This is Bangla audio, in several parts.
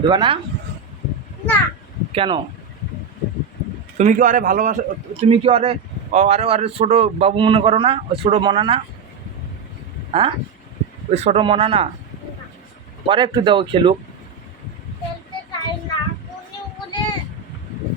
দেবা না? না কেন? তুমি কি আরে ভালোবাসো? তুমি কি আরে আরে আরে ছোটো বাবু মনে করো না? ওই ছোটো মনা না? হ্যাঁ, ওই ছোটো মনা না? পরে একটু দাও খেলুক, খেলতে চাই না তুমি বলে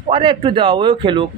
পরে একটু দাও ওও খেলুক।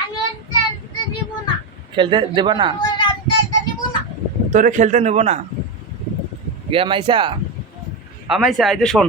আমি ওর খেলতে দিব না। খেলতে দেবা না? ওর আমি খেলতে দিব না। তোরে খেলতে নেবো না। গে মাইসা, আমাইসা আই দে শোন,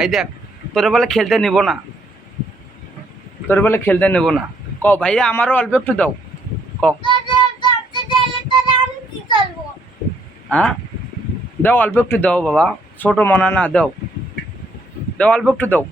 আই দেখ, তোরে বলে খেলতে নিব না, তোরে বলে খেলতে নেবো না। কও ভাইয়া আমারও অল্প একটু দাও, কও। তোদের খেলতে চাইলে তাহলে আমি কি করবো? হ্যাঁ, দাও অল্প একটু দাও বাবা, ছোটো মনা না, দাও দাও অল্প একটু দাও,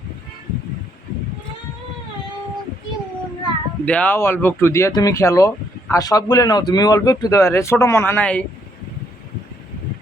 কি মুলা দাও অল্প একটু দিয়ে তুমি খেলো। আর সবগুলো নাও তুমি, অল্প একটু দাও। আরে ছোটো মনা নাই,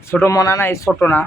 ছোটো মনা নাই, ছোটো না,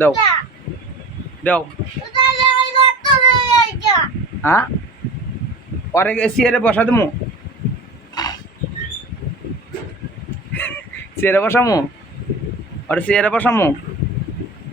দাও দাও। তাহলে ওই রক্ত হয়ে যায়। হ্যাঁ, পরে চেয়ারে বসা দেবো, চেয়ারে বসামো, ওরে চেয়ারে বসামো,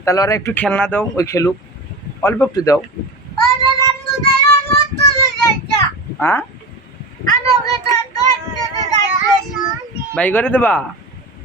তাহলে ওরা একটু খেলনা দাও, ওই খেলুক, অল্প একটু দাও। ওরে রক্ত দেয় ওর রক্ত হয়ে যায়। হ্যাঁ, আমি ওকে তো খেলতে যাচ্ছি। বাই করে দেবা?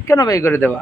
কেন বাই করে দেবা?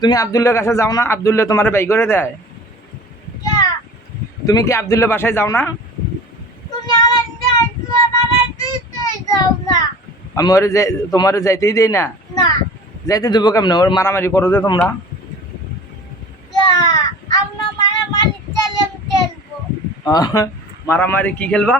তুমি আবদুল্লার কাছে যাও না? আবদুল্লা তোমার বাই করে দেয়? তুমি কি আবদুল্লা বাসায় যাও না? তুমি আমার বাবার দিতে যাও না। আমি ওরে তোমার যাইতেই দেই না। না যাইতে দেবো কেমন? ওর মারামারি করো যে তোমরা। আমরা মারামারি খেলবো। মারামারি কি খেলবা?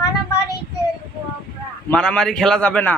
মারামারি খেলবো আমরা। মারামারি খেলা যাবে না।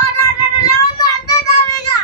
ওরা ধরতে যাবে না।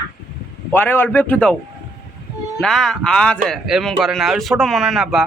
পরে অল্প একটু দাও না। আজ এমন করে না, ওই ছোটো মনে না বা,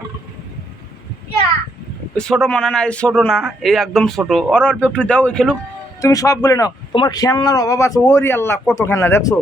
ওই ছোটো মনে না, এই ছোটো না, এই একদম ছোটো। ওর অল্প একটু দাও, ওই খেলুক। তুমি সবগুলো নাও, তোমার খেলনার অভাব আছে। ওরি আল্লাহ, কত খেলনা দেখছো?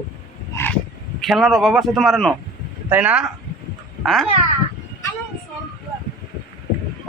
খেলনার অভাব আছে তোমার ন, তাই না? হ্যাঁ,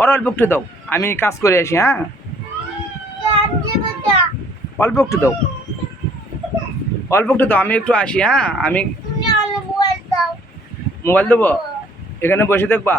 ওর অল্প একটু দাও, আমি কাজ করে আসি। হ্যাঁ, অল্প একটু দাও, অল্প একটু দাও, আমি একটু আসি। হ্যাঁ, আমি মোবাইল দেবো, এখানে বসে দেখবা?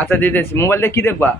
আচ্ছা দিতেছি। মোবাইল দিয়ে কী দেখবা?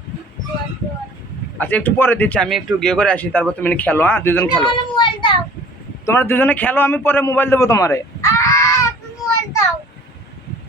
আচ্ছা একটু পরে দিচ্ছি, আমি একটু গিয়ে করে আসি, তারপর তুমি খেলো। হ্যাঁ, দুজন খেলো, তোমরা দুজনে খেলো, আমি পরে মোবাইল দেবো তোমারে।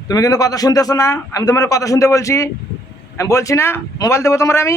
তুমি কিন্তু কথা শুনতেছো না, আমি তোমার কথা শুনতে বলছি। আমি বলছি না মোবাইল দেবো তোমার, আমি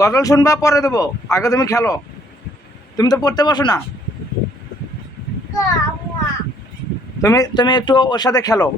গজল শুনবা পরে দেবো, আগে তুমি খেলো। তুমি তো পড়তে বসো না, তুমি তুমি একটু ওর সাথে খেলো,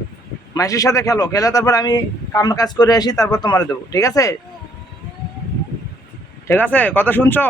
মাসির সাথে খেলো, খেলে তারপর আমি কাজ করে আসি, তারপর তোমার দেবো। ঠিক আছে? ঠিক আছে, কথা শুনছো?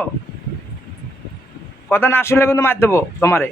কথা না শুনলে কিন্তু মার দেবো তোমারে,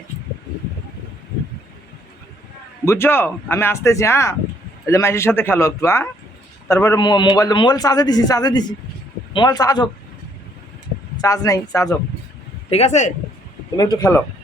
বুঝছো? আমি আসতেছি। হ্যাঁ, এই যে মাসির সাথে খেলো একটু। হ্যাঁ, তারপরে মোবাইল চার্জে দিছি, মোবাইল চার্জ হোক, চার্জ নেই, চার্জ হোক। ঠিক আছে, তুমি একটু খেলো।